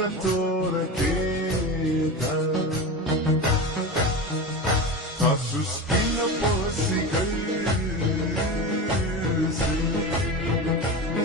خطوره کېده تاسو سپینه پسې ګرځئ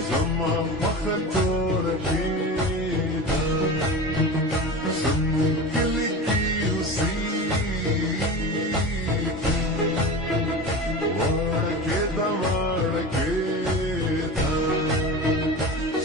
زما مخه توره کېده زموږ کلي کې اوسېږي واړه کېده واړه کېده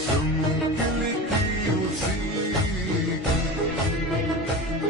زموږ کلي کې اوسېږي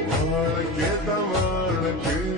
واړه کېده واړه کېده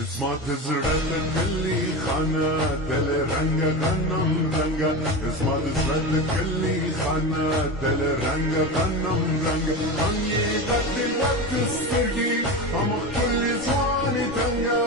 اسمات زړه کلی خانه تل رنگ غنم رنگ اسمات زړه کلی خانه تل رنگ غنم رنگ هم یې غټ غټ سترګې هم ښکلې ځوانې تنګه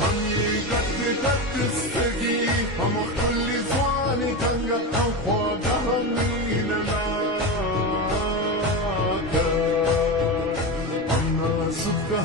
هم یې غټ غټ سترګې هم ښکلې ځوانې تنګه او خواږه هم مینه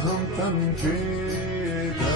هم تن کېده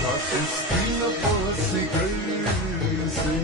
تاسو سپینه پسې ګرځئ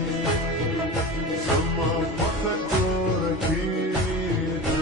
زما مخه توره کېده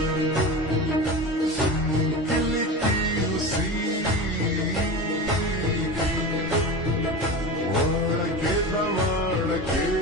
زموږ کلي کې اوسېږي واړه کېده واړه کېده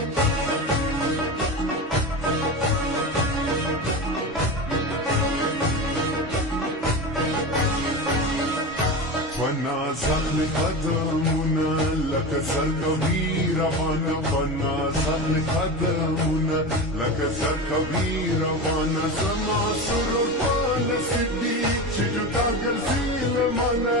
ونازل قدمنا لك سركبي روانه ونازل قدمنا لك سركبي روانه زما سرور پال صدیق چې جدا ګرځي له مانه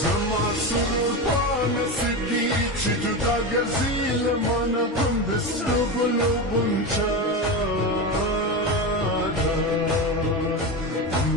زما سرور پال صدیق چې جدا ګرځي له مانه هم د سترګو غونچه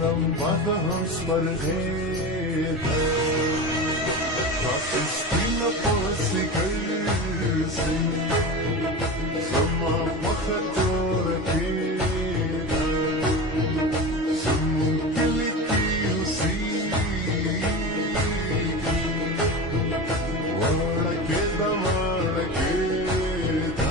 لمبه هم سپرغېده تاسو سپینه پسې ګرځئ